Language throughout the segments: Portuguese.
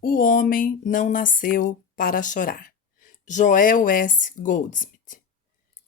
O homem não nasceu para chorar. Joel S. Goldsmith.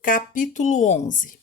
Capítulo 11.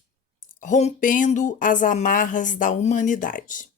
Rompendo as amarras da humanidade.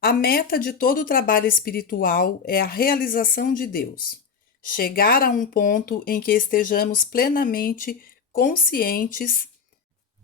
A meta de todo o trabalho espiritual é a realização de Deus. Chegar a um ponto em que estejamos plenamente conscientes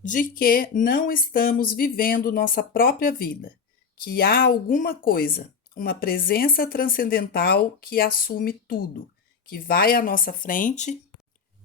de que não estamos vivendo nossa própria vida, que há alguma coisa, uma presença transcendental que assume tudo, que vai à nossa frente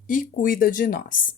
e cuida de nós.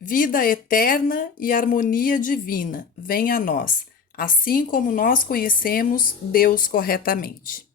Vida eterna e harmonia divina vem a nós, assim como nós conhecemos Deus corretamente.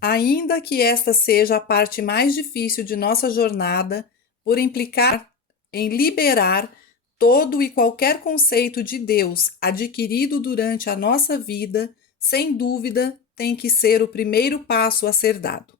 Ainda que esta seja a parte mais difícil de nossa jornada, por implicar em liberar todo e qualquer conceito de Deus adquirido durante a nossa vida, sem dúvida, tem que ser o primeiro passo a ser dado.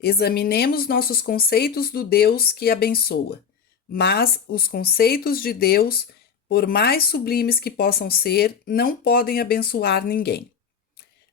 Examinemos nossos conceitos do Deus que abençoa, mas os conceitos de Deus, por mais sublimes que possam ser, não podem abençoar ninguém.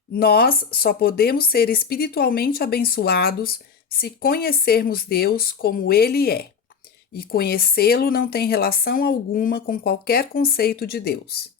Nós só podemos ser espiritualmente abençoados se conhecermos Deus como Ele é. E conhecê-lo não tem relação alguma com qualquer conceito de Deus.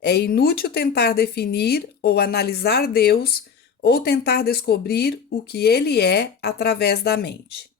É inútil tentar definir ou analisar Deus ou tentar descobrir o que Ele é através da mente.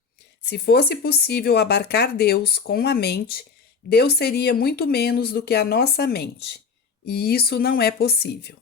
Se fosse possível abarcar Deus com a mente, Deus seria muito menos do que a nossa mente. E isso não é possível.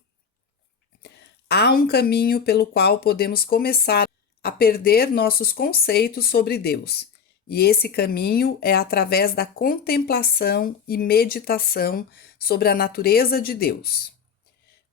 Há um caminho pelo qual podemos começar a perder nossos conceitos sobre Deus, e esse caminho é através da contemplação e meditação sobre a natureza de Deus.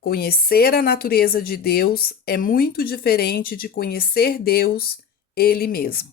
Conhecer a natureza de Deus é muito diferente de conhecer Deus, Ele mesmo.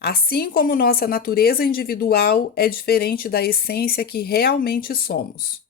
Assim como nossa natureza individual é diferente da essência que realmente somos.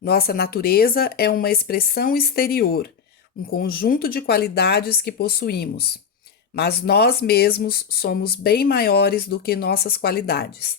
Nossa natureza é uma expressão exterior, um conjunto de qualidades que possuímos, mas nós mesmos somos bem maiores do que nossas qualidades,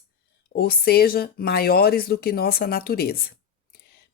ou seja, maiores do que nossa natureza.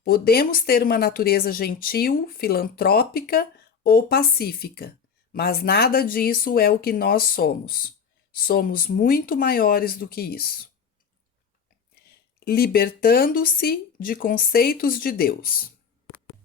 Podemos ter uma natureza gentil, filantrópica ou pacífica, mas nada disso é o que nós somos. Somos muito maiores do que isso. Libertando-se de conceitos de Deus.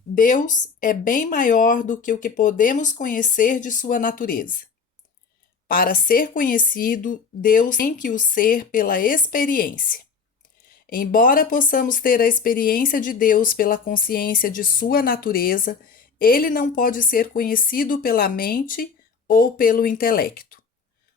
Deus é bem maior do que o que podemos conhecer de sua natureza. Para ser conhecido, Deus tem que o ser pela experiência. Embora possamos ter a experiência de Deus pela consciência de sua natureza, ele não pode ser conhecido pela mente ou pelo intelecto.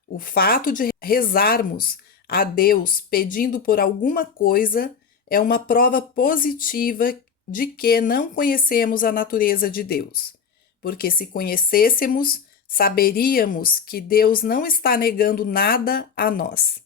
O fato de rezarmos a Deus pedindo por alguma coisa é uma prova positiva de que não conhecemos a natureza de Deus, porque se conhecêssemos, saberíamos que Deus não está negando nada a nós.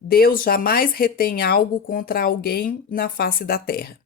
Deus jamais retém algo contra alguém na face da terra.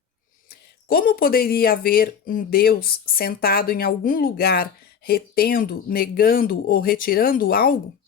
Como poderia haver um Deus sentado em algum lugar retendo, negando ou retirando algo?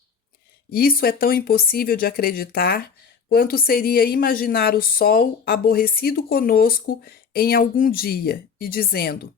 Isso é tão impossível de acreditar quanto seria imaginar o sol aborrecido conosco em algum dia e dizendo: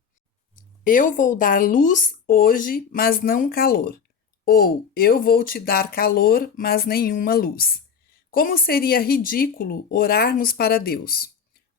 eu vou dar luz hoje, mas não calor. Ou eu vou te dar calor, mas nenhuma luz. Como seria ridículo orarmos para Deus.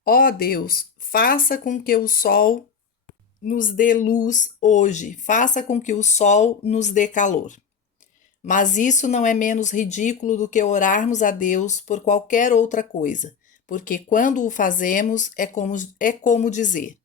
Ó Deus, faça com que o sol nos dê luz hoje, faça com que o sol nos dê calor. Mas isso não é menos ridículo do que orarmos a Deus por qualquer outra coisa, porque quando o fazemos é como dizer: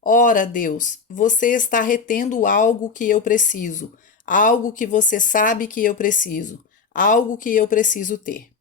ora, Deus, você está retendo algo que eu preciso, algo que você sabe que eu preciso, algo que eu preciso ter.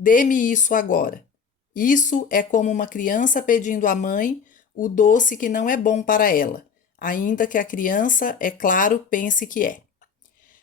Dê-me isso agora. Isso é como uma criança pedindo à mãe o doce que não é bom para ela, ainda que a criança, é claro, pense que é.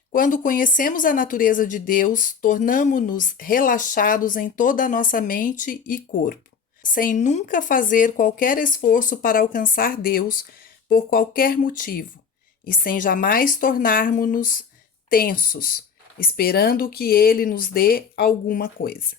Quando conhecemos a natureza de Deus, tornamo-nos relaxados em toda a nossa mente e corpo, sem nunca fazer qualquer esforço para alcançar Deus por qualquer motivo, e sem jamais tornarmos-nos tensos, esperando que Ele nos dê alguma coisa.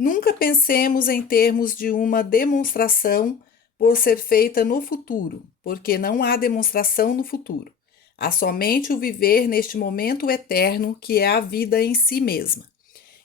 Nunca pensemos em termos de uma demonstração por ser feita no futuro, porque não há demonstração no futuro. Há somente o viver neste momento eterno, que é a vida em si mesma.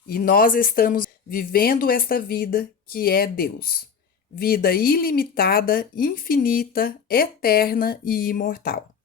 E nós estamos vivendo esta vida que é Deus. Vida ilimitada, infinita, eterna e imortal.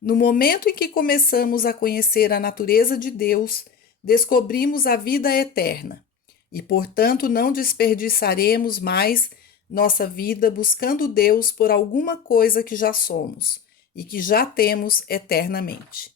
No momento em que começamos a conhecer a natureza de Deus, descobrimos a vida eterna e, portanto, não desperdiçaremos mais nossa vida buscando Deus por alguma coisa que já somos e que já temos eternamente.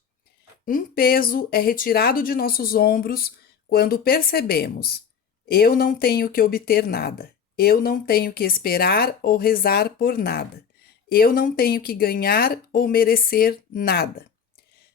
Um peso é retirado de nossos ombros quando percebemos: eu não tenho que obter nada, eu não tenho que esperar ou rezar por nada, eu não tenho que ganhar ou merecer nada.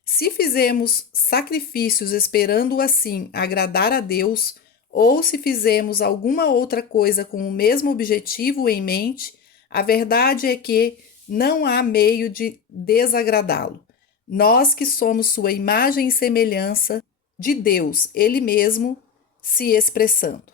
Se fizemos sacrifícios esperando assim agradar a Deus, ou se fizemos alguma outra coisa com o mesmo objetivo em mente, a verdade é que não há meio de desagradá-lo. Nós que somos sua imagem e semelhança de Deus, Ele mesmo se expressando.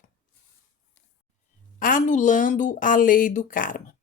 Anulando a lei do karma.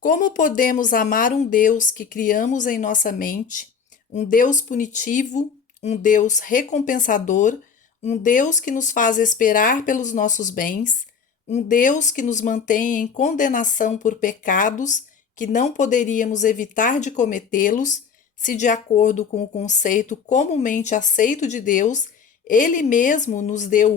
Como podemos amar um Deus que criamos em nossa mente, um Deus punitivo, um Deus recompensador, um Deus que nos faz esperar pelos nossos bens, um Deus que nos mantém em condenação por pecados que não poderíamos evitar de cometê-los, se, de acordo com o conceito comumente aceito de Deus, Ele mesmo nos deu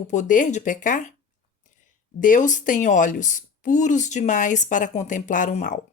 o poder de pecar? Deus tem olhos puros demais para contemplar o mal.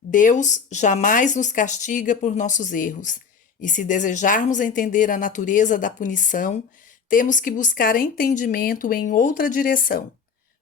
Deus jamais nos castiga por nossos erros, e se desejarmos entender a natureza da punição, temos que buscar entendimento em outra direção,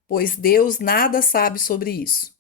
pois Deus nada sabe sobre isso.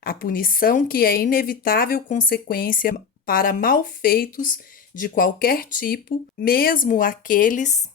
A punição que é inevitável consequência para malfeitos de qualquer tipo, mesmo aqueles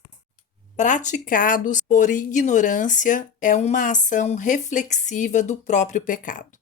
praticados por ignorância, é uma ação reflexiva do próprio pecado.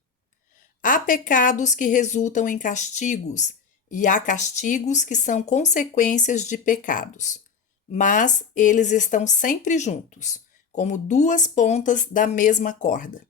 Há pecados que resultam em castigos e há castigos que são consequências de pecados, mas eles estão sempre juntos, como duas pontas da mesma corda.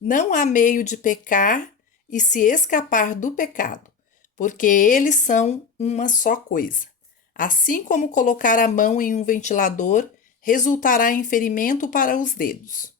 Não há meio de pecar e se escapar do pecado, porque eles são uma só coisa. Assim como colocar a mão em um ventilador resultará em ferimento para os dedos.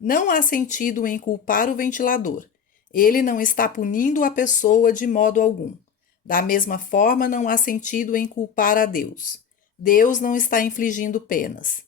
Não há sentido em culpar o ventilador. Ele não está punindo a pessoa de modo algum. Da mesma forma, não há sentido em culpar a Deus. Deus não está infligindo penas.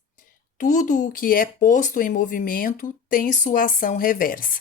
Tudo o que é posto em movimento tem sua ação reversa.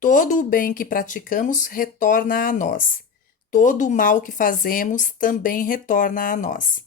Todo o bem que praticamos retorna a nós. Todo o mal que fazemos também retorna a nós.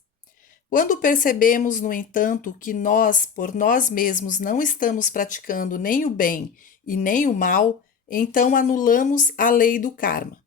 Quando percebemos, no entanto, que nós, por nós mesmos, não estamos praticando nem o bem e nem o mal, então anulamos a lei do karma.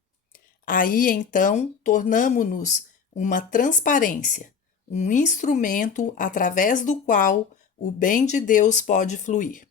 Aí, então, tornamo-nos uma transparência, um instrumento através do qual o bem de Deus pode fluir.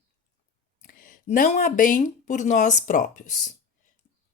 Não há bem por nós próprios.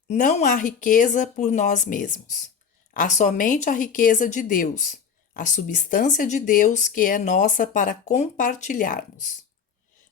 Não há riqueza por nós mesmos. Há somente a riqueza de Deus, a substância de Deus que é nossa para compartilharmos.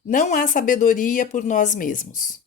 Não há sabedoria por nós mesmos.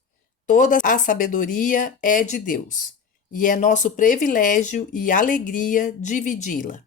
Toda a sabedoria é de Deus, e é nosso privilégio e alegria dividi-la.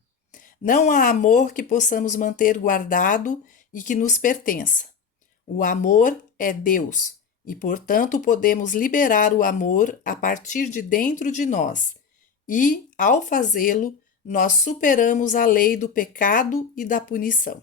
Não há amor que possamos manter guardado e que nos pertença. O amor é Deus, e portanto podemos liberar o amor a partir de dentro de nós, e, ao fazê-lo, nós superamos a lei do pecado e da punição.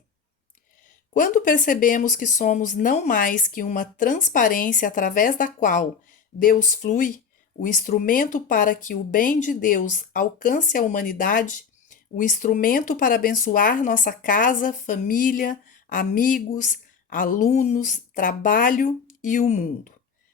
Quando percebemos que somos não mais que uma transparência através da qual Deus flui, o instrumento para que o bem de Deus alcance a humanidade, o instrumento para abençoar nossa casa, família, amigos, alunos, trabalho e o mundo.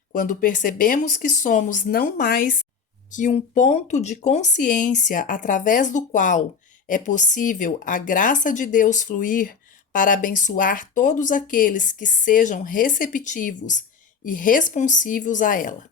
Quando percebemos que somos não mais que um ponto de consciência através do qual é possível a graça de Deus fluir para abençoar todos aqueles que sejam receptivos e responsivos a ela.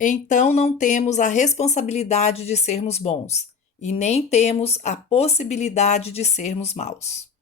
Então não temos a responsabilidade de sermos bons e nem temos a possibilidade de sermos maus.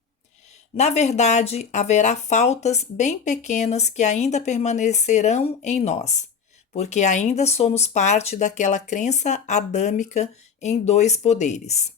Na verdade, haverá faltas bem pequenas que ainda permanecerão em nós, porque ainda somos parte daquela crença adâmica em dois poderes.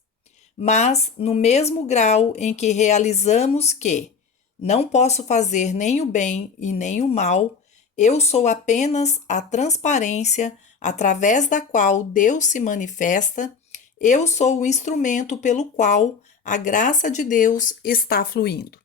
Mas, no mesmo grau em que realizamos que não posso fazer nem o bem e nem o mal, eu sou apenas a transparência através da qual Deus se manifesta, eu sou o instrumento pelo qual a graça de Deus está fluindo.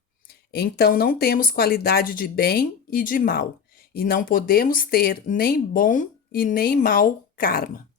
Então não temos qualidade de bem e de mal, e não podemos ter nem bom e nem mau karma.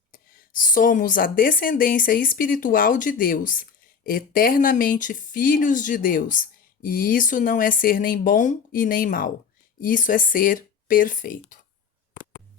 Somos a descendência espiritual de Deus, eternamente filhos de Deus, e isso não é ser nem bom e nem mal, isso é ser perfeito.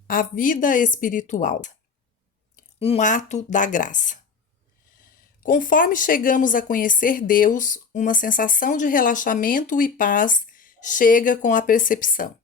A vida espiritual, um ato da graça. Conforme chegamos a conhecer Deus, uma sensação de relaxamento e paz chega com a percepção.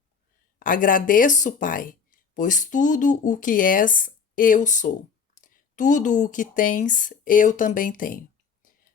Agradeço, Pai, pois tudo o que és, eu sou. Tudo o que tens, eu também tenho.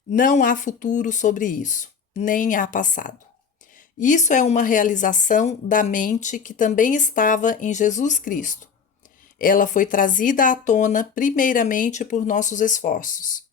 Não há futuro sobre isso, nem há passado. Isso é uma realização da mente que também estava em Jesus Cristo. Ela foi trazida à tona primeiramente por nossos esforços,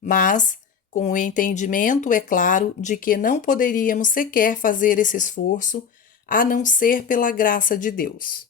mas com o entendimento, é claro, de que não poderíamos sequer fazer esse esforço a não ser pela graça de Deus.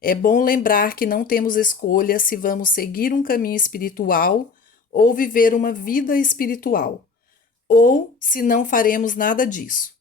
É bom lembrar que não temos escolha se vamos seguir um caminho espiritual ou viver uma vida espiritual, ou se não faremos nada disso.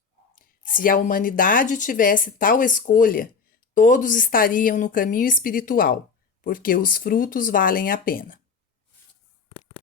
Se a humanidade tivesse tal escolha, todos estariam no caminho espiritual, porque os frutos valem a pena.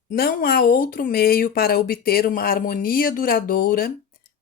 Não há outro meio para obter uma harmonia duradoura,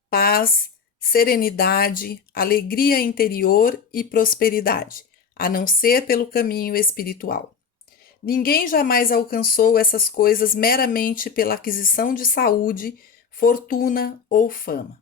paz, serenidade, alegria interior e prosperidade, a não ser pelo caminho espiritual. Ninguém jamais alcançou essas coisas meramente pela aquisição de saúde, fortuna ou fama.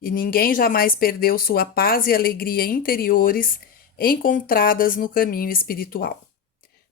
E ninguém jamais perdeu sua paz e alegria interiores encontradas no caminho espiritual.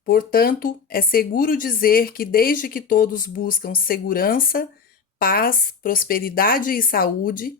Portanto, é seguro dizer que desde que todos buscam segurança, paz, prosperidade e saúde,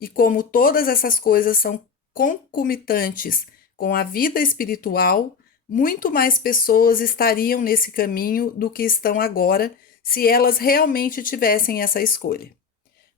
e como todas essas coisas são concomitantes com a vida espiritual, muito mais pessoas estariam nesse caminho do que estão agora se elas realmente tivessem essa escolha.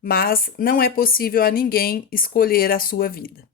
Mas não é possível a ninguém escolher a sua vida.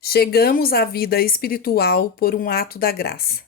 Chegamos à vida espiritual por um ato da graça.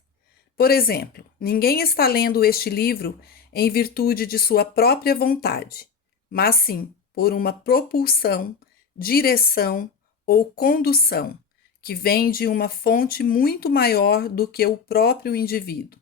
Por exemplo, ninguém está lendo este livro em virtude de sua própria vontade, mas sim por uma propulsão, direção ou condução que vem de uma fonte muito maior do que o próprio indivíduo.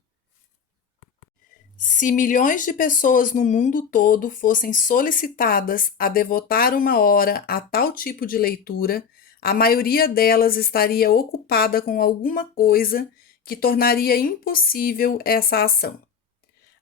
Se milhões de pessoas no mundo todo fossem solicitadas a devotar uma hora a tal tipo de leitura, a maioria delas estaria ocupada com alguma coisa que tornaria impossível essa ação.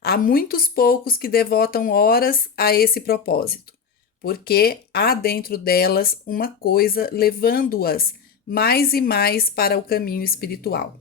Há muitos poucos que devotam horas a esse propósito, porque há dentro delas uma coisa levando-as mais e mais para o caminho espiritual.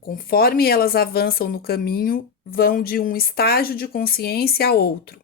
Conforme elas avançam no caminho, vão de um estágio de consciência a outro,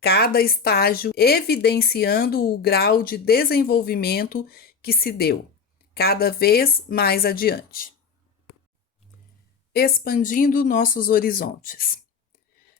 cada estágio evidenciando o grau de desenvolvimento que se deu, cada vez mais adiante. Expandindo nossos horizontes.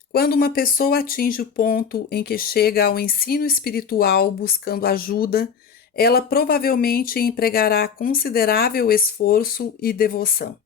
Quando uma pessoa atinge o ponto em que chega ao ensino espiritual buscando ajuda, ela provavelmente empregará considerável esforço e devoção,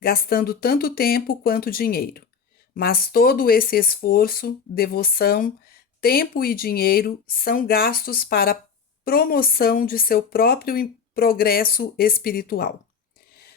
gastando tanto tempo quanto dinheiro. Mas todo esse esforço, devoção, tempo e dinheiro são gastos para a promoção de seu próprio progresso espiritual.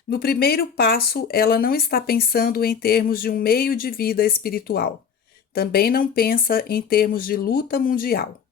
No primeiro passo, ela não está pensando em termos de um meio de vida espiritual. Também não pensa em termos de luta mundial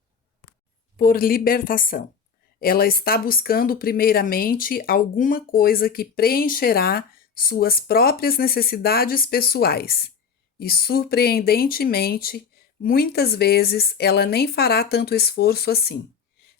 por libertação. Ela está buscando primeiramente alguma coisa que preencherá suas próprias necessidades pessoais. E, surpreendentemente, muitas vezes ela nem fará tanto esforço assim,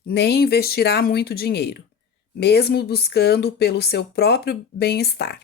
nem investirá muito dinheiro, mesmo buscando pelo seu próprio bem-estar.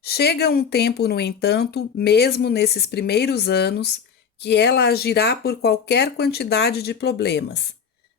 Chega um tempo, no entanto, mesmo nesses primeiros anos, que ela agirá por qualquer quantidade de problemas,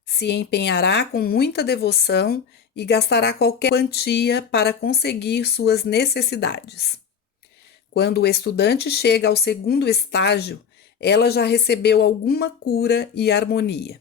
se empenhará com muita devoção e gastará qualquer quantia para conseguir suas necessidades. Quando o estudante chega ao segundo estágio, ela já recebeu alguma cura e harmonia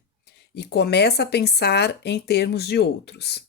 e começa a pensar em termos de outros.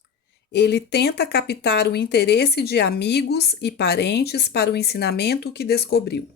Ele tenta captar o interesse de amigos e parentes para o ensinamento que descobriu.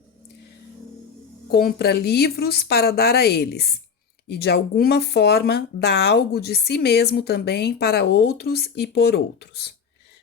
Compra livros para dar a eles e, de alguma forma, dá algo de si mesmo também para outros e por outros.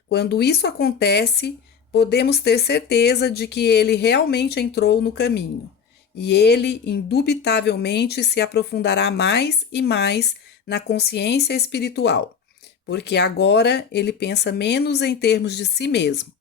Quando isso acontece, podemos ter certeza de que ele realmente entrou no caminho e ele, indubitavelmente, se aprofundará mais e mais na consciência espiritual, porque agora ele pensa menos em termos de si mesmo,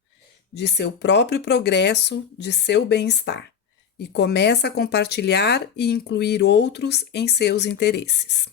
de seu próprio progresso, de seu bem-estar, e começa a compartilhar e incluir outros em seus interesses.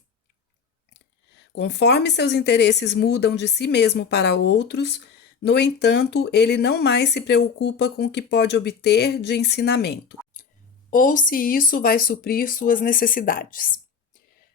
Conforme seus interesses mudam de si mesmo para outros, no entanto, ele não mais se preocupa com o que pode obter de ensinamento, ou se isso vai suprir suas necessidades.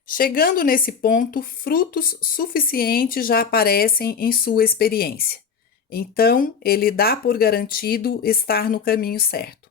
Chegando nesse ponto, frutos suficientes já aparecem em sua experiência. Então, ele dá por garantido estar no caminho certo.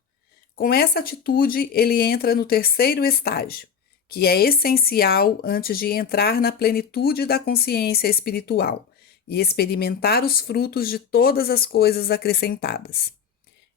Com essa atitude, ele entra no terceiro estágio, que é essencial antes de entrar na plenitude da consciência espiritual e experimentar os frutos de todas as coisas acrescentadas.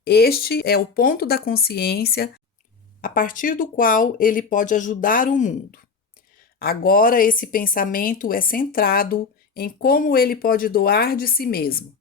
Este é o ponto da consciência a partir do qual ele pode ajudar o mundo. Agora, esse pensamento é centrado em como ele pode doar de si mesmo,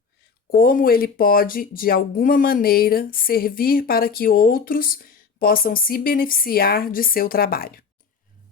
como ele pode, de alguma maneira, servir para que outros possam se beneficiar de seu trabalho.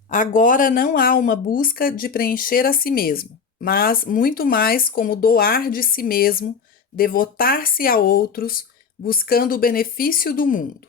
Agora não há uma busca de preencher a si mesmo, mas muito mais como doar de si mesmo, devotar-se a outros, buscando o benefício do mundo.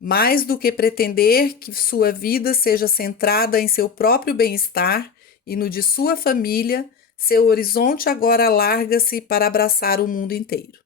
Mais do que pretender que sua vida seja centrada em seu próprio bem-estar e no de sua família, seu horizonte agora alarga-se para abraçar o mundo inteiro.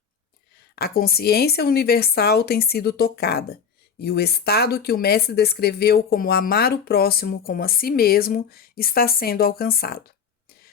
A consciência universal tem sido tocada, e o estado que o mestre descreveu como amar o próximo como a si mesmo está sendo alcançado.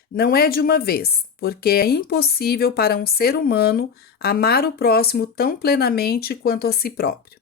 Não é de uma vez, porque é impossível para um ser humano amar o próximo tão plenamente quanto a si próprio.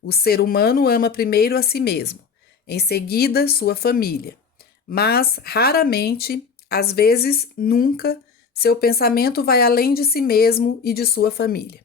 O ser humano ama primeiro a si mesmo, em seguida sua família, mas raramente, às vezes nunca, seu pensamento vai além de si mesmo e de sua família.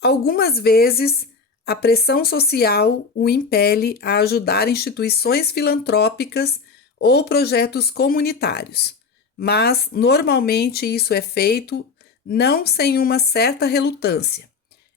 Algumas vezes, a pressão social o impele a ajudar instituições filantrópicas ou projetos comunitários, mas normalmente isso é feito não sem uma certa relutância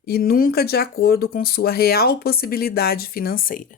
e nunca de acordo com sua real possibilidade financeira.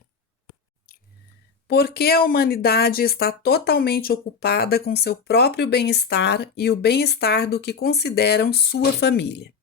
Porque a humanidade está totalmente ocupada com seu próprio bem-estar e o bem-estar do que consideram sua família.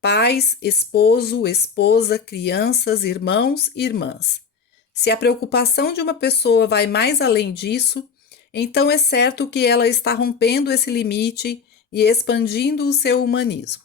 Pais, esposo, esposa, crianças, irmãos e irmãs. Se a preocupação de uma pessoa vai mais além disso, então é certo que ela está rompendo esse limite e expandindo o seu humanismo.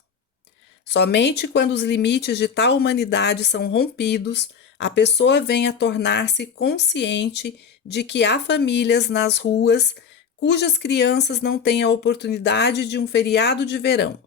Somente quando os limites de tal humanidade são rompidos, a pessoa vem a tornar-se consciente de que há famílias nas ruas cujas crianças não têm a oportunidade de um feriado de verão,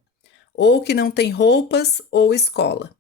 ou que não têm roupas ou escola.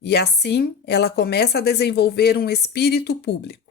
E assim ela começa a desenvolver um espírito público.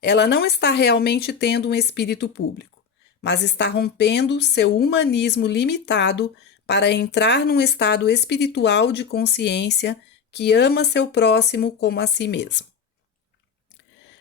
Ela não está realmente tendo um espírito público, mas está rompendo seu humanismo limitado para entrar num estado espiritual de consciência que ama seu próximo como a si mesmo.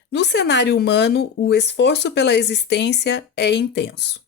No cenário humano, o esforço pela existência é intenso.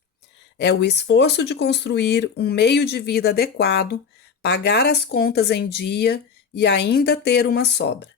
É o esforço de construir um meio de vida adequado, pagar as contas em dia e ainda ter uma sobra.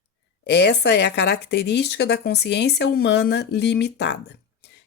Essa é a característica da consciência humana limitada,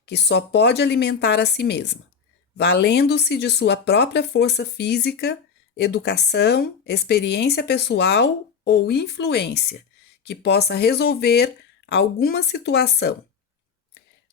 que só pode alimentar a si mesma, valendo-se de sua própria força física, educação, experiência pessoal ou influência, que possa resolver alguma situação.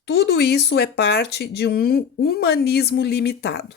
Tudo isso é parte de um humanismo limitado.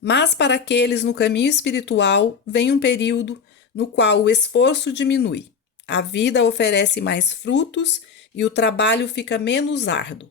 Mas para aqueles no caminho espiritual, vem um período no qual o esforço diminui, a vida oferece mais frutos e o trabalho fica menos árduo.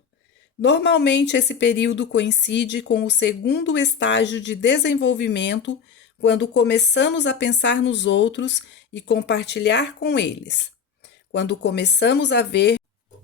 Normalmente, esse período coincide com o segundo estágio de desenvolvimento, quando começamos a pensar nos outros e compartilhar com eles. Quando começamos a ver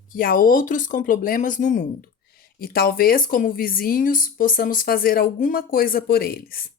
que há outros com problemas no mundo e talvez, como vizinhos, possamos fazer alguma coisa por eles.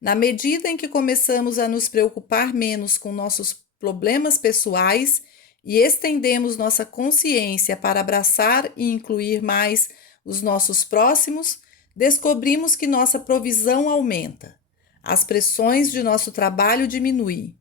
Na medida em que começamos a nos preocupar menos com nossos problemas pessoais e estendemos nossa consciência para abraçar e incluir mais os nossos próximos, descobrimos que nossa provisão aumenta, as pressões de nosso trabalho diminuem,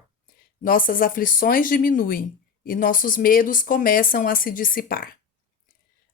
nossas aflições diminuem e nossos medos começam a se dissipar.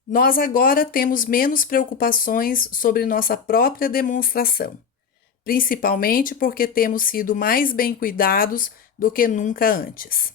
Nós agora temos menos preocupações sobre nossa própria demonstração, principalmente porque temos sido mais bem cuidados do que nunca antes.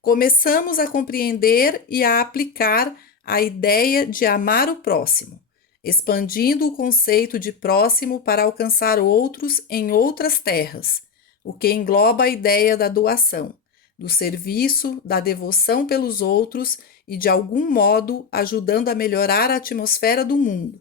Começamos a compreender e a aplicar a ideia de amar o próximo, expandindo o conceito de próximo para alcançar outros em outras terras, o que engloba a ideia da doação, do serviço, da devoção pelos outros e, de algum modo, ajudando a melhorar a atmosfera do mundo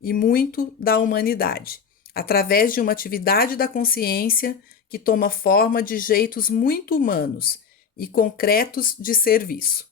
e muito da humanidade, através de uma atividade da consciência que toma forma de jeitos muito humanos e concretos de serviço.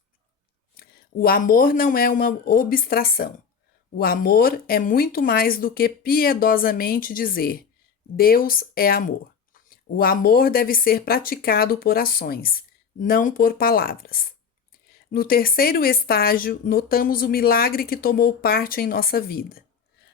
O amor não é uma abstração. O amor é muito mais do que piedosamente dizer: Deus é amor. O amor deve ser praticado por ações, não por palavras. No terceiro estágio, notamos o milagre que tomou parte em nossa vida.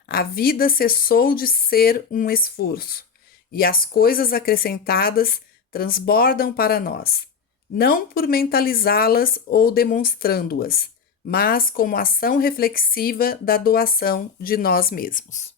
A vida cessou de ser um esforço e as coisas acrescentadas transbordam para nós, não por mentalizá-las ou demonstrando-as, mas como ação reflexiva da doação de nós mesmos.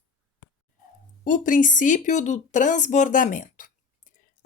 O princípio do transbordamento.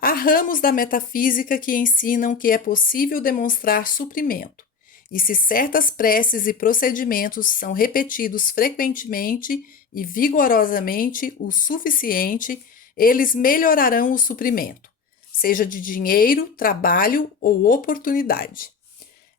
Há ramos da metafísica que ensinam que é possível demonstrar suprimento, e se certas preces e procedimentos são repetidos frequentemente e vigorosamente o suficiente, eles melhorarão o suprimento, seja de dinheiro, trabalho ou oportunidade.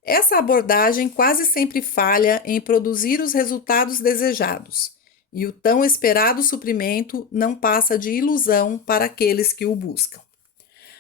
Essa abordagem quase sempre falha em produzir os resultados desejados, e o tão esperado suprimento não passa de ilusão para aqueles que o buscam.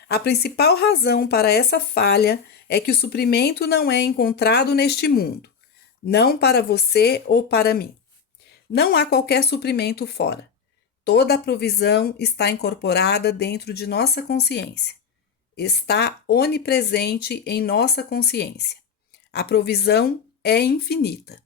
A principal razão para essa falha é que o suprimento não é encontrado neste mundo, não para você ou para mim. Não há qualquer suprimento fora. Toda a provisão está incorporada dentro de nossa consciência. Está onipresente em nossa consciência. A provisão é infinita.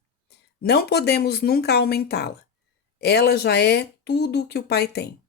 Não podemos nunca aumentá-la. Ela já é tudo o que o Pai tem.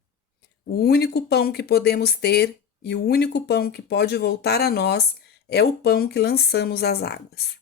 O único pão que podemos ter e o único pão que pode voltar a nós é o pão que lançamos às águas.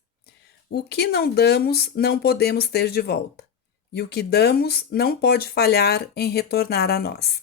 O que não damos, não podemos ter de volta, e o que damos não pode falhar em retornar a nós.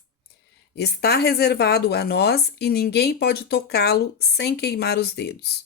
Está reservado a nós e ninguém pode tocá-lo sem queimar os dedos.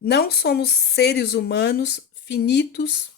Não somos seres humanos finitos,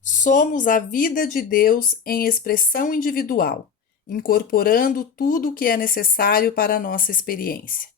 somos a vida de Deus em expressão individual, incorporando tudo o que é necessário para a nossa experiência.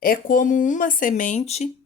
É como uma semente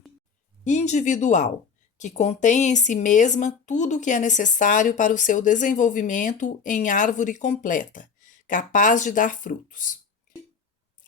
individual, que contém em si mesma tudo o que é necessário para o seu desenvolvimento em árvore completa, capaz de dar frutos.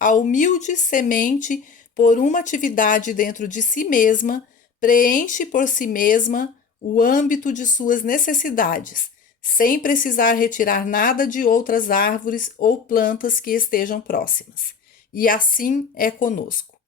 A humilde semente, por uma atividade dentro de si mesma, preenche por si mesma o âmbito de suas necessidades, sem precisar retirar nada de outras árvores ou plantas que estejam próximas. E assim é conosco.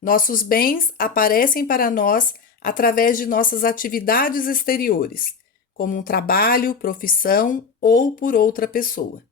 Nossos bens aparecem para nós através de nossas atividades exteriores, como um trabalho, profissão ou por outra pessoa.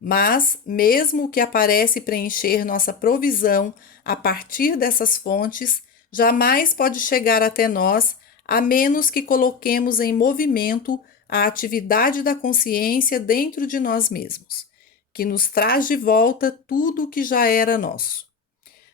Mas, mesmo o que aparece preencher nossa provisão a partir dessas fontes, jamais pode chegar até nós, a menos que coloquemos em movimento a atividade da consciência dentro de nós mesmos, que nos traz de volta tudo o que já era nosso.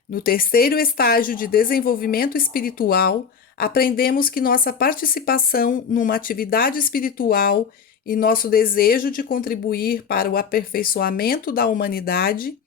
No terceiro estágio de desenvolvimento espiritual, aprendemos que nossa participação numa atividade espiritual e nosso desejo de contribuir para o aperfeiçoamento da humanidade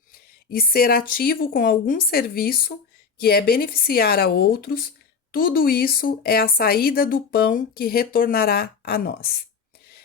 e ser ativo com algum serviço que é beneficiar a outros, tudo isso é a saída do pão que retornará a nós.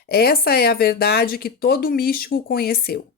Essa é a verdade que todo místico conheceu.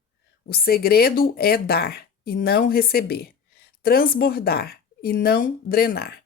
O segredo é dar e não receber, transbordar e não drenar,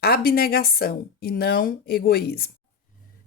abnegação e não egoísmo.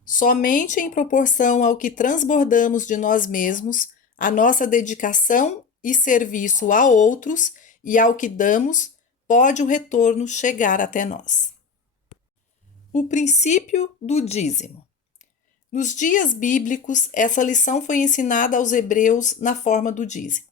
Somente em proporção ao que transbordamos de nós mesmos, a nossa dedicação e serviço a outros e ao que damos, pode o retorno chegar até nós. O princípio do dízimo. Nos dias bíblicos, essa lição foi ensinada aos hebreus na forma do dízimo.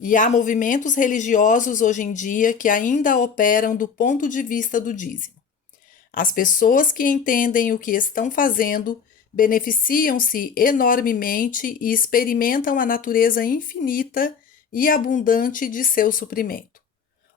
E há movimentos religiosos hoje em dia que ainda operam do ponto de vista do dízimo. As pessoas que entendem o que estão fazendo beneficiam-se enormemente e experimentam a natureza infinita e abundante de seu suprimento.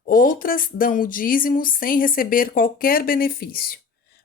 Outras dão o dízimo sem receber qualquer benefício,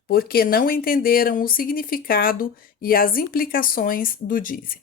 porque não entenderam o significado e as implicações do dízimo.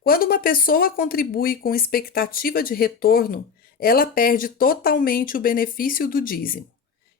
Quando uma pessoa contribui com expectativa de retorno, ela perde totalmente o benefício do dízimo.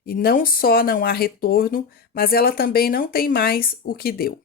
E não só não há retorno, mas ela também não tem mais o que deu.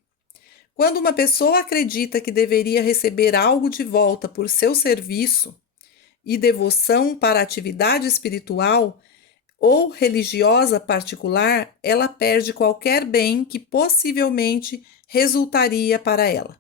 Quando uma pessoa acredita que deveria receber algo de volta por seu serviço e devoção para a atividade espiritual ou religiosa particular, ela perde qualquer bem que possivelmente resultaria para ela.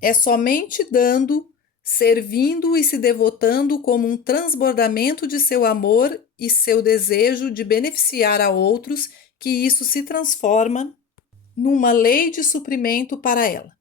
É somente dando, servindo e se devotando como um transbordamento de seu amor e seu desejo de beneficiar a outros que isso se transforma numa lei de suprimento para ela.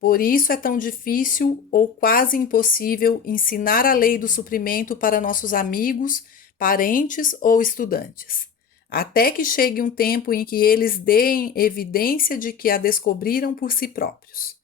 Por isso é tão difícil ou quase impossível ensinar a lei do suprimento para nossos amigos, parentes ou estudantes, até que chegue um tempo em que eles deem evidência de que a descobriram por si próprios.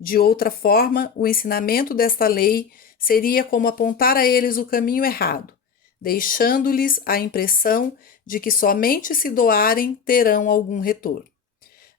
De outra forma, o ensinamento desta lei seria como apontar a eles o caminho errado, deixando-lhes a impressão de que somente se doarem terão algum retorno.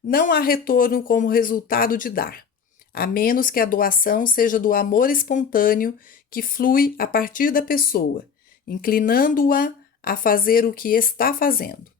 Não há retorno como resultado de dar, a menos que a doação seja do amor espontâneo que flui a partir da pessoa, inclinando-a a fazer o que está fazendo.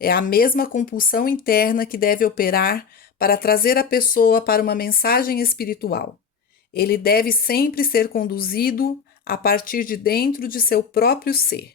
É a mesma compulsão interna que deve operar para trazer a pessoa para uma mensagem espiritual. Ele deve sempre ser conduzido a partir de dentro de seu próprio ser.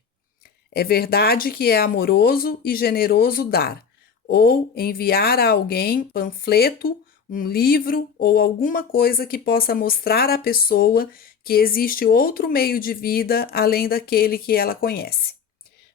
É verdade que é amoroso e generoso dar, ou enviar a alguém um panfleto, um livro ou alguma coisa que possa mostrar à pessoa que existe outro meio de vida além daquele que ela conhece.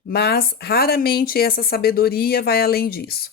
Mas raramente essa sabedoria vai além disso,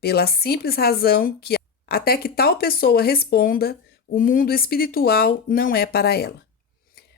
pela simples razão que, até que tal pessoa responda, o mundo espiritual não é para ela.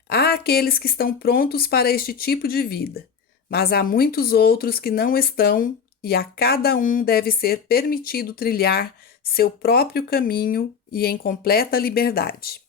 Há aqueles que estão prontos para este tipo de vida, mas há muitos outros que não estão, e a cada um deve ser permitido trilhar seu próprio caminho e em completa liberdade.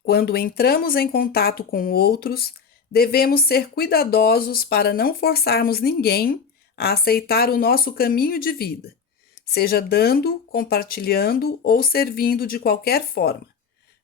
Quando entramos em contato com outros, devemos ser cuidadosos para não forçarmos ninguém a aceitar o nosso caminho de vida, seja dando, compartilhando ou servindo de qualquer forma,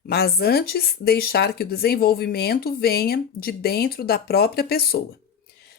mas antes deixar que o desenvolvimento venha de dentro da própria pessoa.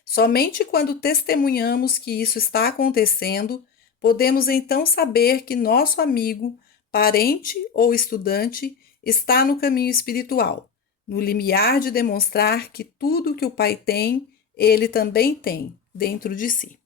Somente quando testemunhamos que isso está acontecendo, podemos então saber que nosso amigo, parente ou estudante está no caminho espiritual, no limiar de demonstrar que tudo que o Pai tem, ele também tem dentro de si.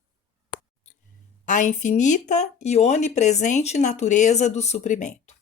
A infinita e onipresente natureza do suprimento.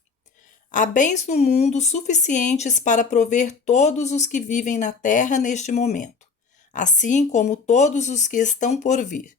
Há bens no mundo suficientes para prover todos os que vivem na terra neste momento, assim como todos os que estão por vir.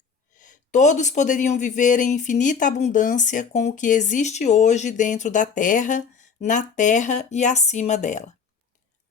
Todos poderiam viver em infinita abundância com o que existe hoje dentro da terra, na terra e acima dela.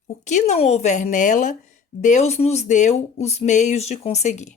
O que não houver nela, Deus nos deu os meios de conseguir.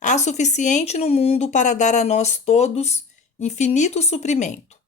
Há suficiente no mundo para dar a nós todos infinito suprimento,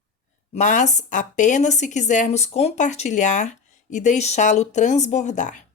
mas apenas se quisermos compartilhar e deixá-lo transbordar.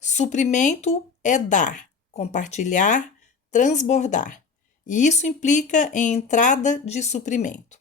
Suprimento é dar, compartilhar, transbordar. E isso implica em entrada de suprimento.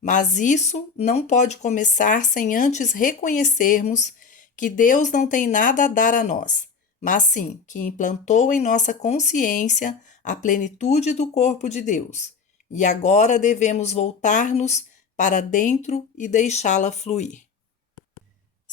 Mas isso não pode começar sem antes reconhecermos que Deus não tem nada a dar a nós, mas sim que implantou em nossa consciência a plenitude do corpo de Deus. E agora devemos voltar-nos para dentro e deixá-la fluir.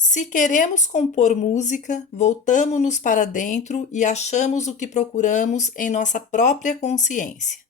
Se queremos compor música, voltamo-nos para dentro e achamos o que procuramos em nossa própria consciência.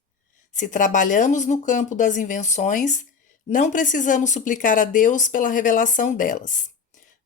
Se trabalhamos no campo das invenções, não precisamos suplicar a Deus pela revelação delas.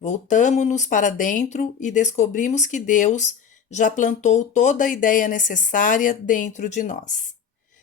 Voltamo-nos para dentro e descobrimos que Deus já plantou toda a ideia necessária dentro de nós.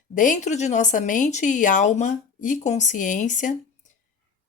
Dentro de nossa mente e alma e consciência,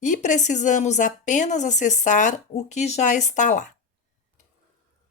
e precisamos apenas acessar o que já está lá.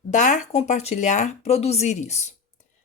Dar, compartilhar, produzir isso.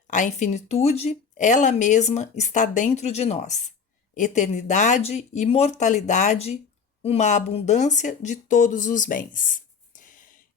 A infinitude, ela mesma, está dentro de nós. Eternidade, imortalidade, uma abundância de todos os bens.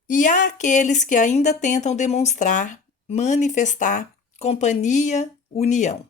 E há aqueles que ainda tentam demonstrar, manifestar companhia, união.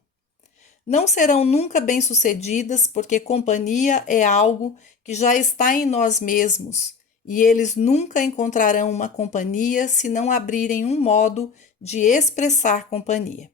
Não serão nunca bem-sucedidas, porque companhia é algo que já está em nós mesmos, e eles nunca encontrarão uma companhia se não abrirem um modo de expressar companhia.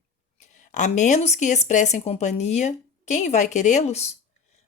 A menos que expressem companhia, quem vai querê-los?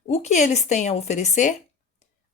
O que eles têm a oferecer?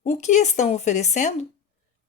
O que estão oferecendo?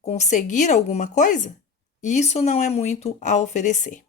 Conseguir alguma coisa? Isso não é muito a oferecer.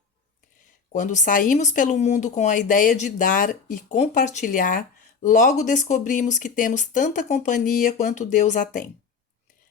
Quando saímos pelo mundo com a ideia de dar e compartilhar, logo descobrimos que temos tanta companhia quanto Deus a tem.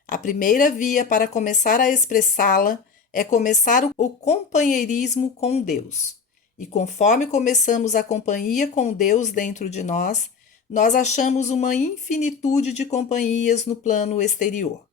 A primeira via para começar a expressá-la é começar o companheirismo com Deus. E conforme começamos a companhia com Deus dentro de nós, nós achamos uma infinitude de companhias no plano exterior.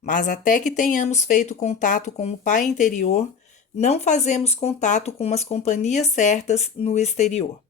Mas até que tenhamos feito contato com o Pai interior, não fazemos contato com as companhias certas no exterior.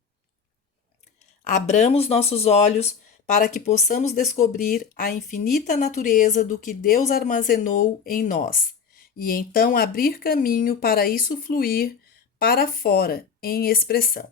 Abramos nossos olhos para que possamos descobrir a infinita natureza do que Deus armazenou em nós, e então abrir caminho para isso fluir para fora em expressão.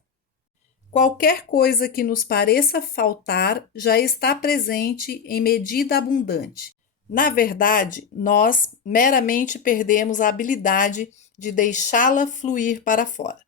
Qualquer coisa que nos pareça faltar já está presente em medida abundante. Na verdade, nós meramente perdemos a habilidade de deixá-la fluir para fora.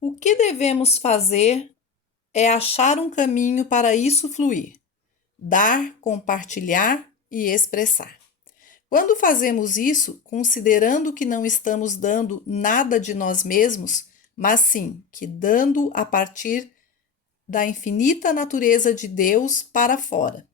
O que devemos fazer é achar um caminho para isso fluir, dar, compartilhar e expressar. Quando fazemos isso, considerando que não estamos dando nada de nós mesmos, mas sim que dando a partir da infinita natureza de Deus para fora.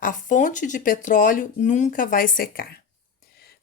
A fonte de petróleo nunca vai secar.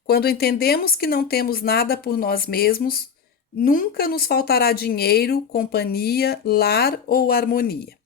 Quando entendemos que não temos nada por nós mesmos, nunca nos faltará dinheiro, companhia, lar ou harmonia.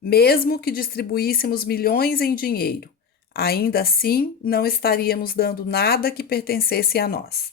Mesmo que distribuíssemos milhões em dinheiro, ainda assim não estaríamos dando nada que pertencesse a nós.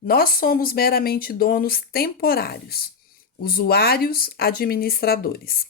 Nós somos meramente donos temporários, usuários administradores.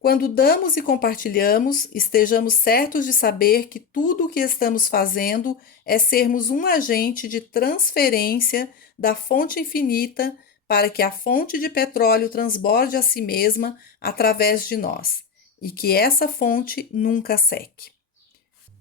Quando damos e compartilhamos, estejamos certos de saber que tudo o que estamos fazendo é sermos um agente de transferência da fonte infinita para que a fonte de petróleo transborde a si mesma através de nós e que essa fonte nunca seque.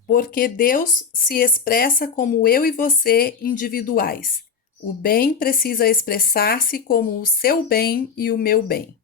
Porque Deus se expressa como eu e você individuais. O bem precisa expressar-se como o seu bem e o meu bem.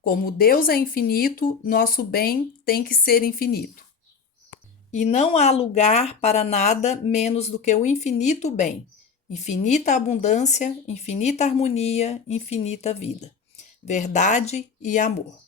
Como Deus é infinito, nosso bem tem que ser infinito. E não há lugar para nada menos do que o infinito bem, infinita abundância, infinita harmonia, infinita vida, verdade e amor.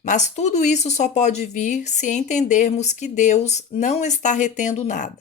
Mas tudo isso só pode vir se entendermos que Deus não está retendo nada,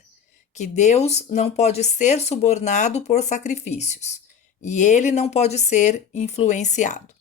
que Deus não pode ser subornado por sacrifícios, e ele não pode ser influenciado.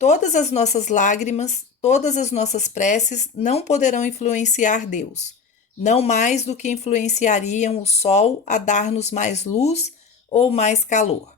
Todas as nossas lágrimas, todas as nossas preces não poderão influenciar Deus, não mais do que influenciariam o sol a dar-nos mais luz ou mais calor,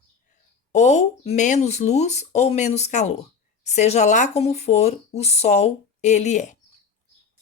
ou menos luz ou menos calor. Seja lá como for, o sol, ele é.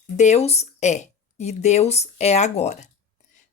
Deus é, e Deus é agora.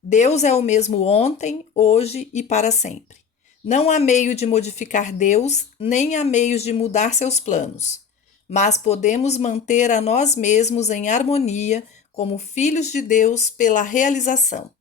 Deus é o mesmo ontem, hoje e para sempre. Não há meio de modificar Deus, nem há meios de mudar seus planos, mas podemos manter a nós mesmos em harmonia como filhos de Deus pela realização.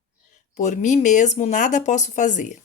Por mim mesmo nada posso fazer,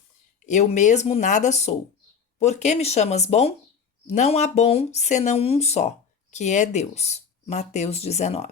eu mesmo nada sou. Por que me chamas bom? Não há bom senão um só, que é Deus. Mateus 19.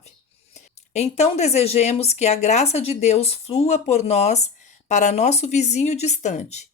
Então desejemos que a graça de Deus flua por nós para nosso vizinho distante,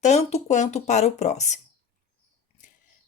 tanto quanto para o próximo.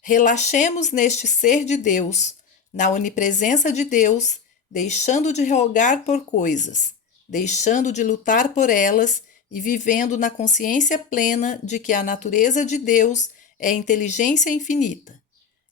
Relaxemos neste ser de Deus, na onipresença de Deus, deixando de rogar por coisas, deixando de lutar por elas e vivendo na consciência plena de que a natureza de Deus é inteligência infinita.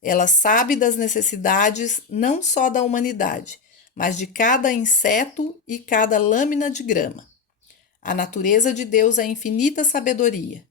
Ela sabe das necessidades não só da humanidade, mas de cada inseto e cada lâmina de grama. A natureza de Deus é infinita sabedoria.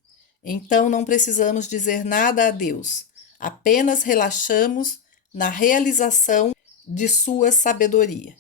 Então não precisamos dizer nada a Deus, apenas relaxamos na realização de sua sabedoria.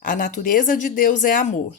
A natureza de Deus é amor,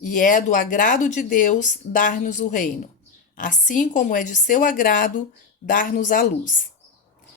e é do agrado de Deus dar-nos o reino, assim como é de seu agrado dar-nos a luz.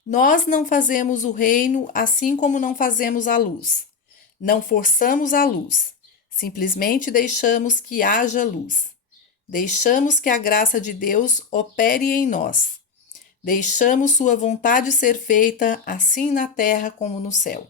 Nós não fazemos o reino assim como não fazemos a luz. Não forçamos a luz, simplesmente deixamos que haja luz. Deixamos que a graça de Deus opere em nós. Deixamos sua vontade ser feita assim na terra como no céu.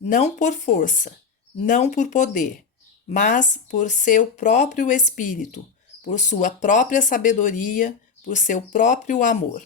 Não por força, não por poder, mas por seu próprio espírito, por sua própria sabedoria, por seu próprio amor.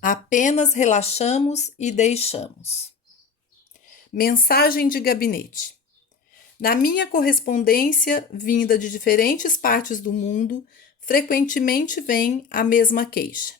Apenas relaxamos e deixamos. Mensagem de gabinete. Na minha correspondência, vinda de diferentes partes do mundo, frequentemente vem a mesma queixa.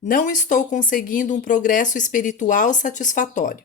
Não estou conseguindo um progresso espiritual satisfatório.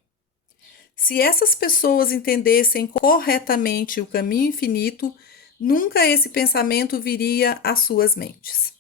Se essas pessoas entendessem corretamente o caminho infinito, nunca esse pensamento viria às suas mentes.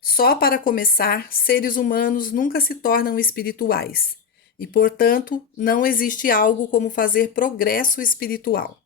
Só para começar, seres humanos nunca se tornam espirituais e, portanto, não existe algo como fazer progresso espiritual.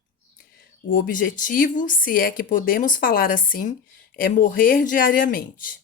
O objetivo, se é que podemos falar assim, é morrer diariamente.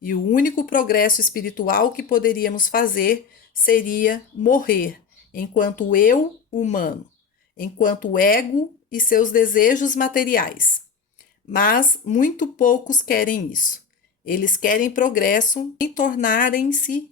E o único progresso espiritual que poderíamos fazer seria morrer enquanto eu humano, enquanto ego e seus desejos materiais. Mas muito poucos querem isso. Eles querem progresso em tornarem-se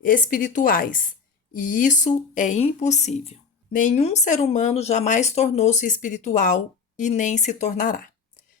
espirituais, e isso é impossível. Nenhum ser humano jamais tornou-se espiritual e nem se tornará.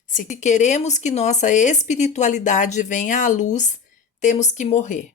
Se queremos que nossa espiritualidade venha à luz, temos que morrer.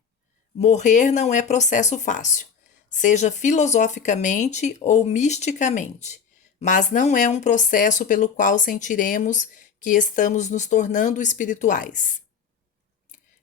Morrer não é processo fácil, seja filosoficamente ou misticamente, mas não é um processo pelo qual sentiremos que estamos nos tornando espirituais.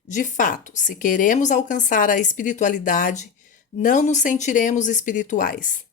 De fato, se queremos alcançar a espiritualidade, não nos sentiremos espirituais.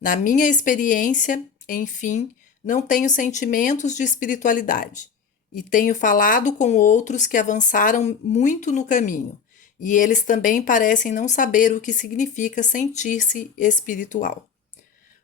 Na minha experiência, enfim, não tenho sentimentos de espiritualidade e tenho falado com outros que avançaram muito no caminho e eles também parecem não saber o que significa sentir-se espiritual.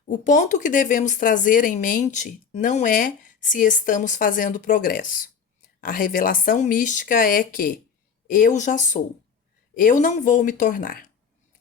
O ponto que devemos trazer em mente não é se estamos fazendo progresso. A revelação mística é que eu já sou. Eu não vou me tornar.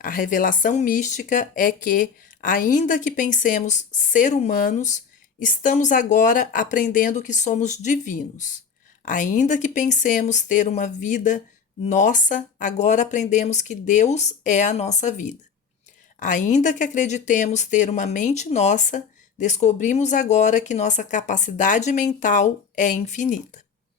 A revelação mística é que, ainda que pensemos ser humanos, estamos agora aprendendo que somos divinos. Ainda que pensemos ter uma vida nossa, agora aprendemos que Deus é a nossa vida. Ainda que acreditemos ter uma mente nossa, descobrimos agora que nossa capacidade mental é infinita.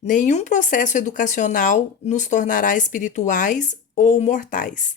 Nenhum processo educacional nos tornará espirituais ou mortais.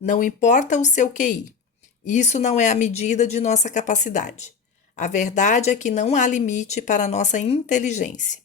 Não importa o seu QI. Isso não é a medida de nossa capacidade. A verdade é que não há limite para a nossa inteligência.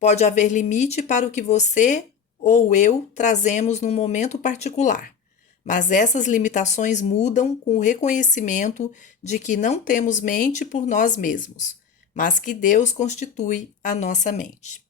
Pode haver limite para o que você ou eu trazemos num momento particular, mas essas limitações mudam com o reconhecimento de que não temos mente por nós mesmos, mas que Deus constitui a nossa mente.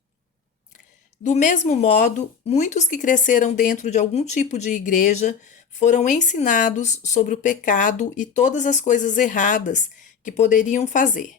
Do mesmo modo, muitos que cresceram dentro de algum tipo de igreja foram ensinados sobre o pecado e todas as coisas erradas que poderiam fazer,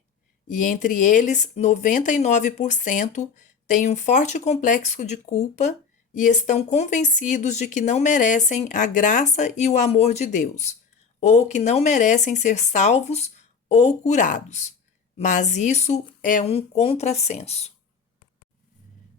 e entre eles 99% têm um forte complexo de culpa e estão convencidos de que não merecem a graça e o amor de Deus, ou que não merecem ser salvos ou curados. Mas isso é um contrassenso.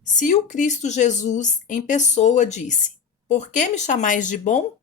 Se o Cristo Jesus em pessoa disse: "Por que me chamais de bom?",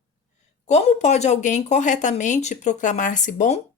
como pode alguém corretamente proclamar-se bom?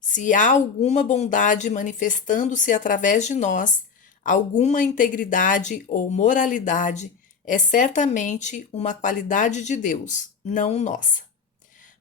Se há alguma bondade manifestando-se através de nós, alguma integridade ou moralidade, é certamente uma qualidade de Deus, não nossa.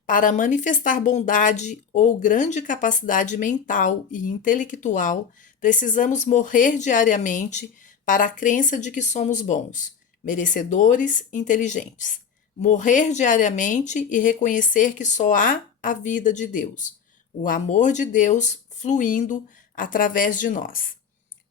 Para manifestar bondade ou grande capacidade mental e intelectual, precisamos morrer diariamente para a crença de que somos bons, merecedores, inteligentes. Morrer diariamente e reconhecer que só há a vida de Deus, o amor de Deus fluindo através de nós.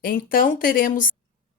Então teremos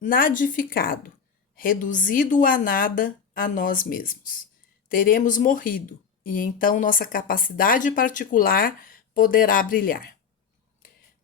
nadificado, reduzido a nada a nós mesmos. Teremos morrido, e então nossa capacidade particular poderá brilhar.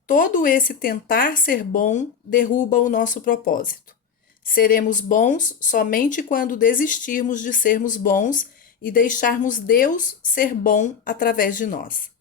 Todo esse tentar ser bom derruba o nosso propósito. Seremos bons somente quando desistirmos de sermos bons e deixarmos Deus ser bom através de nós.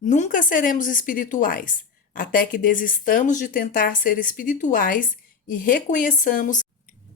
Nunca seremos espirituais, até que desistamos de tentar ser espirituais e reconheçamos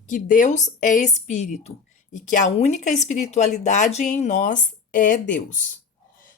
que Deus é espírito e que a única espiritualidade em nós é Deus.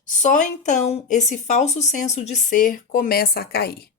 Só então esse falso senso de ser começa a cair.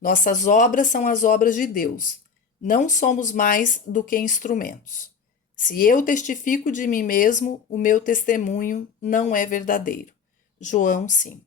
Nossas obras são as obras de Deus. Não somos mais do que instrumentos. Se eu testifico de mim mesmo, o meu testemunho não é verdadeiro. João 5.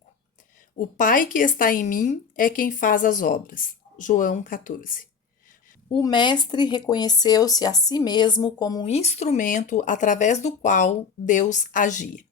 O Pai que está em mim é quem faz as obras. João 14. O mestre reconheceu-se a si mesmo como um instrumento através do qual Deus agia.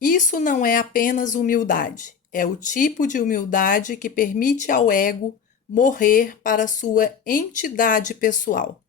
Isso não é apenas humildade, é o tipo de humildade que permite ao ego morrer para sua entidade pessoal.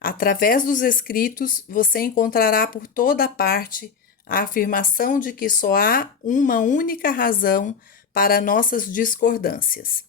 Através dos escritos, você encontrará por toda parte a afirmação de que só há uma única razão para nossas discordâncias,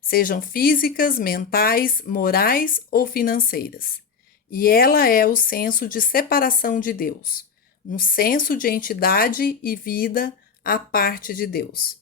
sejam físicas, mentais, morais ou financeiras. E ela é o senso de separação de Deus, um senso de entidade e vida à parte de Deus.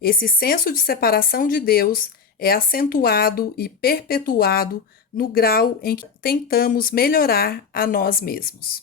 Esse senso de separação de Deus é acentuado e perpetuado no grau em que tentamos melhorar a nós mesmos,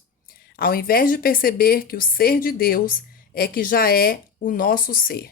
ao invés de perceber que o ser de Deus é que já é o nosso ser.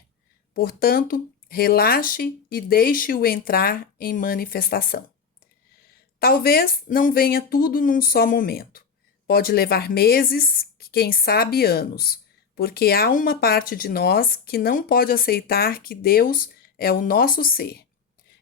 Portanto, relaxe e deixe-o entrar em manifestação. Talvez não venha tudo num só momento. Pode levar meses, quem sabe anos, porque há uma parte de nós que não pode aceitar que Deus é o nosso ser.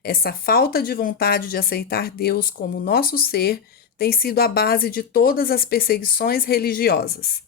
Essa falta de vontade de aceitar Deus como nosso ser tem sido a base de todas as perseguições religiosas.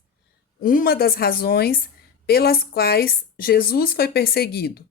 Uma das razões pelas quais Jesus foi perseguido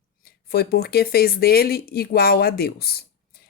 foi porque fez dele igual a Deus.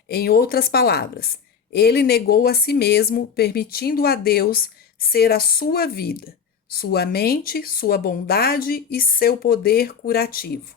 Em outras palavras, ele negou a si mesmo, permitindo a Deus ser a sua vida, sua mente, sua bondade e seu poder curativo.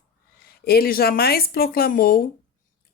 Ele jamais proclamou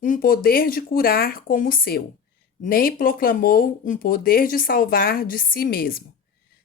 um poder de curar como o seu, nem proclamou um poder de salvar de si mesmo.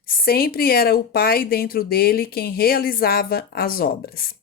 Sempre era o Pai dentro dele quem realizava as obras.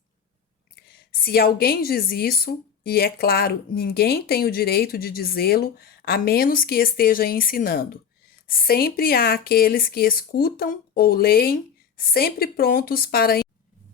Se alguém diz isso, e é claro, ninguém tem o direito de dizê-lo a menos que esteja ensinando. Sempre há aqueles que escutam ou leem, sempre prontos para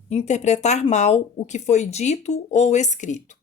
interpretar mal o que foi dito ou escrito.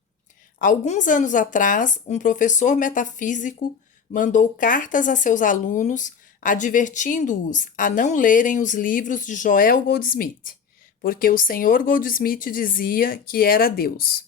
Alguns anos atrás, um professor metafísico mandou cartas a seus alunos advertindo-os a não lerem os livros de Joel Goldsmith, porque o Sr. Goldsmith dizia que era Deus.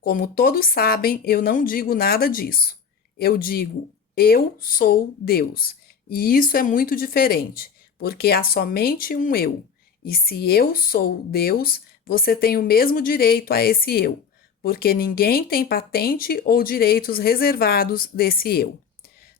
Como todos sabem, eu não digo nada disso. Eu digo, eu sou Deus. E isso é muito diferente, porque há somente um eu. E se eu sou Deus, você tem o mesmo direito a esse eu, porque ninguém tem patente ou direitos reservados desse eu.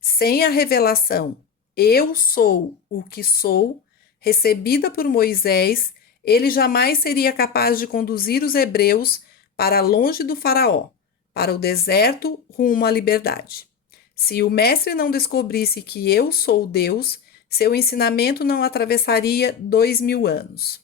Sem a revelação, eu sou o que sou, recebida por Moisés, ele jamais seria capaz de conduzir os hebreus para longe do faraó, para o deserto rumo à liberdade. Se o mestre não descobrisse que eu sou Deus, seu ensinamento não atravessaria 2000 anos.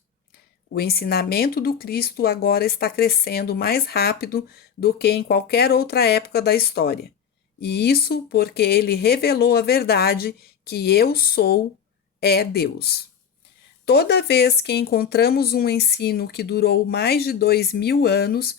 O ensinamento do Cristo agora está crescendo mais rápido do que em qualquer outra época da história. E isso porque ele revelou a verdade que eu sou é Deus. Toda vez que encontramos um ensino que durou mais de 2000 anos,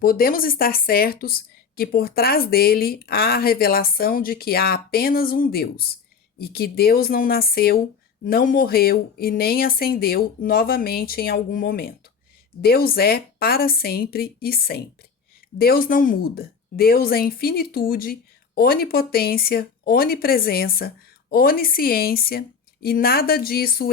Podemos estar certos que por trás dele há a revelação de que há apenas um Deus e que Deus não nasceu, não morreu e nem ascendeu novamente em algum momento. Deus é para sempre e sempre. Deus não muda. Deus é infinitude, onipotência, onipresença, onisciência e nada disso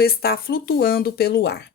está flutuando pelo ar.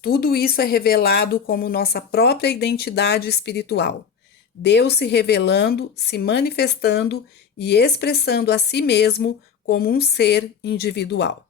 Tudo isso é revelado como nossa própria identidade espiritual. Deus se revelando, se manifestando e expressando a si mesmo como um ser individual.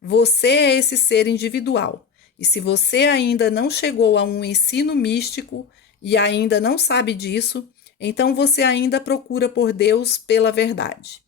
Você é esse ser individual. E se você ainda não chegou a um ensino místico e ainda não sabe disso, então você ainda procura por Deus pela verdade.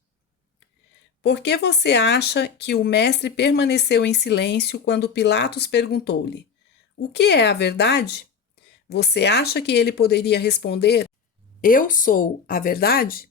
Por que você acha que o mestre permaneceu em silêncio quando Pilatos perguntou-lhe: o que é a verdade? Você acha que ele poderia responder: eu sou a verdade?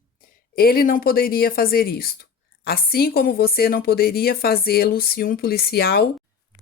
Ele não poderia fazer isto. Assim como você não poderia fazê-lo se um policial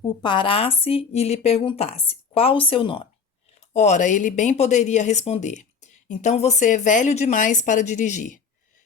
o parasse e lhe perguntasse: qual o seu nome? Ora, ele bem poderia responder: então você é velho demais para dirigir.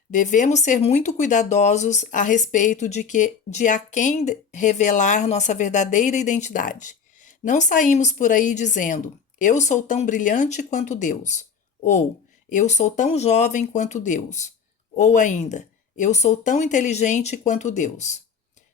Devemos ser muito cuidadosos a respeito de a quem revelar nossa verdadeira identidade. Não saímos por aí dizendo: eu sou tão brilhante quanto Deus, ou eu sou tão jovem quanto Deus, ou ainda, eu sou tão inteligente quanto Deus.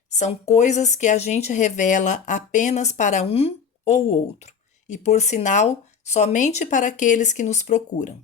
São coisas que a gente revela apenas para um ou outro, e por sinal, somente para aqueles que nos procuram.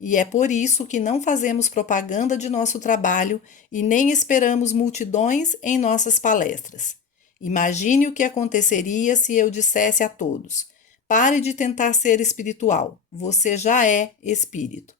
E é por isso que não fazemos propaganda de nosso trabalho e nem esperamos multidões em nossas palestras. Imagine o que aconteceria se eu dissesse a todos: pare de tentar ser espiritual, você já é espírito.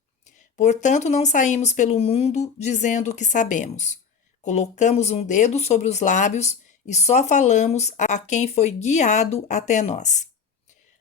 Portanto, não saímos pelo mundo dizendo o que sabemos. Colocamos um dedo sobre os lábios e só falamos a quem foi guiado até nós.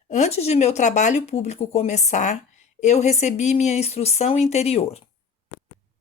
Antes de meu trabalho público começar, eu recebi minha instrução interior.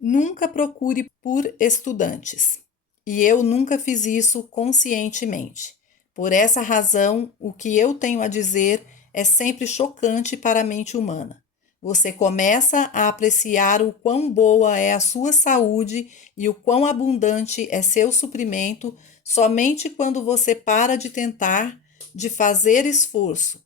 Nunca procure por estudantes. E eu nunca fiz isso conscientemente. Por essa razão, o que eu tenho a dizer é sempre chocante para a mente humana. Você começa a apreciar o quão boa é a sua saúde e o quão abundante é seu suprimento somente quando você para de tentar, de fazer esforço,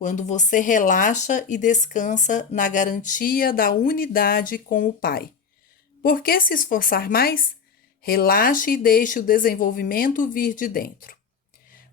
quando você relaxa e descansa na garantia da unidade com o Pai. Por que se esforçar mais? Relaxe e deixe o desenvolvimento vir de dentro.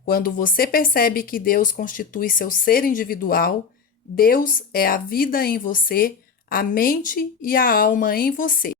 Quando você percebe que Deus constitui seu ser individual, Deus é a vida em você, a mente e a alma em você.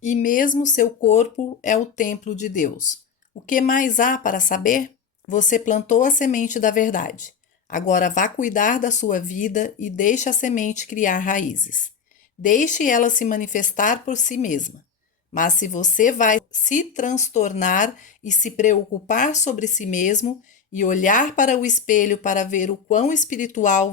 E mesmo seu corpo é o templo de Deus. O que mais há para saber? Você plantou a semente da verdade. Agora vá cuidar da sua vida e deixe a semente criar raízes. Deixe ela se manifestar por si mesma. Mas se você vai se transtornar e se preocupar sobre si mesmo e olhar para o espelho para ver o quão espiritual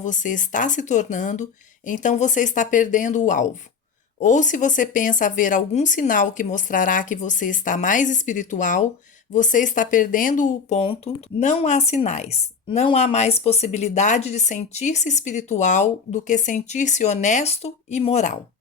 você está se tornando, então você está perdendo o alvo. Ou se você pensa haver algum sinal que mostrará que você está mais espiritual, você está perdendo o ponto. Não há sinais. Não há mais possibilidade de sentir-se espiritual do que sentir-se honesto e moral.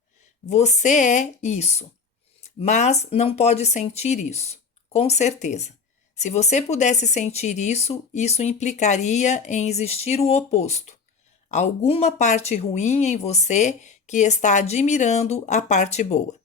Você é isso, mas não pode sentir isso, com certeza. Se você pudesse sentir isso, isso implicaria em existir o oposto. Alguma parte ruim em você que está admirando a parte boa.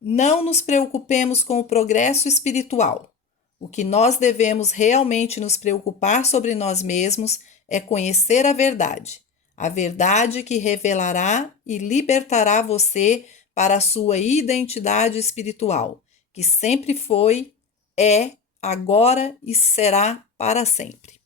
Não nos preocupemos com o progresso espiritual. O que nós devemos realmente nos preocupar sobre nós mesmos é conhecer a verdade que revelará e libertará você para a sua identidade espiritual, que sempre foi, é, agora e será para sempre.